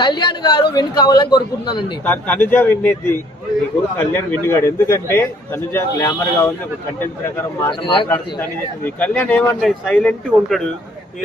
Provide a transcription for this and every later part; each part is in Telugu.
కళ్యాణ్ గారు విన్ కావాలని కోరుకుంటున్నానండి. తనుజ విన్ అయింది, నీకు కళ్యాణ్ విన్ కాడు. ఎందుకంటే తనుజ గ్లామర్ గా ఉంది, ఒక కంటెంట్ ప్రకారం మాట్లాడుతుంది. కళ్యాణ్ ఏమన్నా సైలెంట్ గా ఉంటాడు,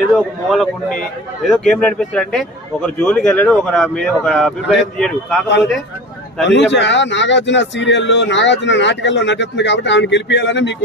ఏదో ఒక మూలకుండి ఏదో గేమ్ నడిపిస్తాడు. అంటే ఒకరు జోలికి వెళ్ళడు, ఒక అభిప్రాయం తీయడు. కాకపోతే నాగార్జున సీరియల్లో నాగార్జున నాటకాల్లో నటిస్తుంది కాబట్టి ఆమె గెలిపియాలని మీకు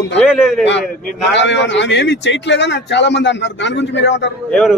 ఆమె ఏమి చేయట్లేదని చాలా మంది అంటున్నారు. దాని గురించి మీరేమంటారు? ఎవరు?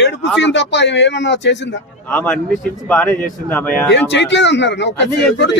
ఏడుపు సీన్ తప్ప ఏమన్నా చేసిందా? ఆమె అన్ని సీన్స్ బాగానే చేస్తుంది. ఆమె ఏం చేయట్లేదు అంటున్నారు,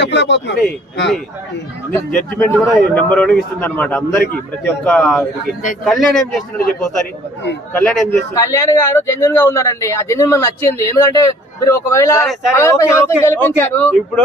చెప్పలేకపోతున్నారు. జడ్జిమెంట్ కూడా నెంబర్ 1 ఇస్తుంది అనమాట అందరికి, ప్రతి ఒక్క. కళ్యాణ్ ఏం చేస్తున్నాడు చెప్పు ఒకసారి. కళ్యాణ్ ఏం చేస్తున్నాడు? కళ్యాణ్ గారు జెన్యున్ గా ఉన్నారండి. ఆ జెన్యున్ మనకు నచ్చింది. ఎందుకంటే మీరు ఒకవేళ ఇప్పుడు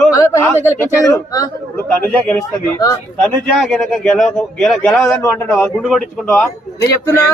తనుజ గెలుస్తుంది, తనుజ గనక గెలవదని నువ్వు అంటున్నావా? గుండు కొట్టించుకుంటావా? నేను చెప్తున్నా,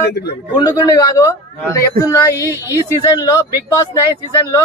గుండు కాదు. నేను చెప్తున్నా, ఈ సీజన్ లో బిగ్ బాస్ 9 సీజన్ లో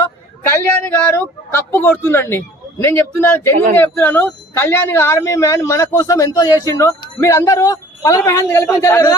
కళ్యాణ్ గారు కప్పు కొడుతుందండి. నేను చెప్తున్నాను, జెన్యున్ గా చెప్తున్నాను. కళ్యాణ్ ఆర్మీ మ్యాన్ మన కోసం ఎంతో చేసిండు. మీరందరూ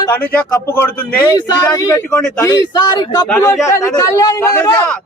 తనుజ కప్పు కొడుతుంది,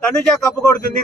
తనుజ కప్పు కొడుతుంది,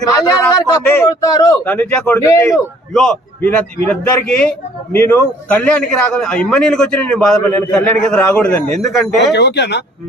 తనుజ కొడుతుంది. ఇగో వీళ్ళిద్దరికి నేను కళ్యాణ్కి రాకూడదు, ఇమ్మనీళ్ళకి వచ్చిన నేను బాధపడలేను, కళ్యాణ్కి అయితే రాకూడదండి. ఎందుకంటే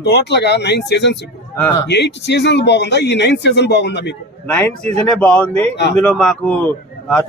టోటల్ గా 9 సీజన్స్, 8 సీజన్స్ బాగుందా? ఈ 9th సీజన్ బాగుందా మీకు? 9th సీజనే బాగుంది. ఇందులో మాకు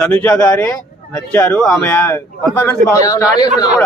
తనుజ గారే నచ్చారు. ఆమె పర్ఫార్మెన్స్ బాగుంది. స్టార్టింగ్ కూడా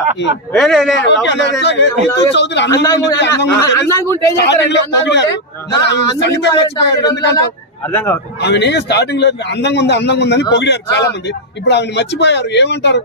అర్థం కాదు. ఆమెని స్టార్టింగ్ లో అందంగా ఉందని పొగిడారు చాలా మంది. ఇప్పుడు ఆమెను మర్చిపోయారు. ఏమంటారు?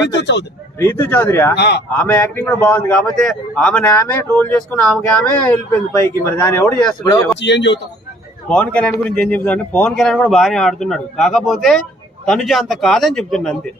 రీతు చౌదరి ఆమె యాక్టింగ్ కూడా బాగుంది. కాకపోతే ఆమె ట్రోల్ చేసుకుని ఆమె వెళ్ళిపోయింది పైకి. మరి దాన్ని ఎవరు చేస్తున్నాడు? ఏం చెబుతాం? పవన్ కళ్యాణ్ గురించి ఏం చెప్తున్నా అంటే, పవన్ కళ్యాణ్ కూడా బాగానే ఆడుతున్నాడు. కాకపోతే తనుజ అంత కాదని చెప్తున్నా అంతే.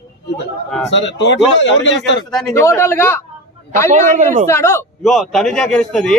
తనుజ గెలుస్తుంది.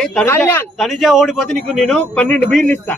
తనుజ ఓడిపోతే నీకు నేను 12 బీర్లు ఇస్తా.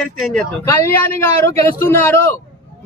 గెలిస్తే ఏం చేస్తావు? కళ్యాణ్ గారు గెలుస్తున్నారు,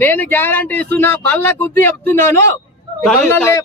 నేను గ్యారంటీ ఇస్తున్నా, పళ్ళ గుద్ది చెప్తున్నాను.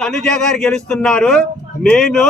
తనుజ గారు గెలుస్తున్నారు, నేను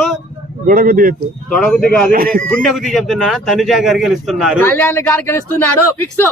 తొడగుద్ది కాదు, గుండె గుద్ది చెప్తున్నా. తనుజ గారు గెలుస్తున్నారు, కళ్యాణ్ గారు గెలుస్తున్నారు ఫిక్స్.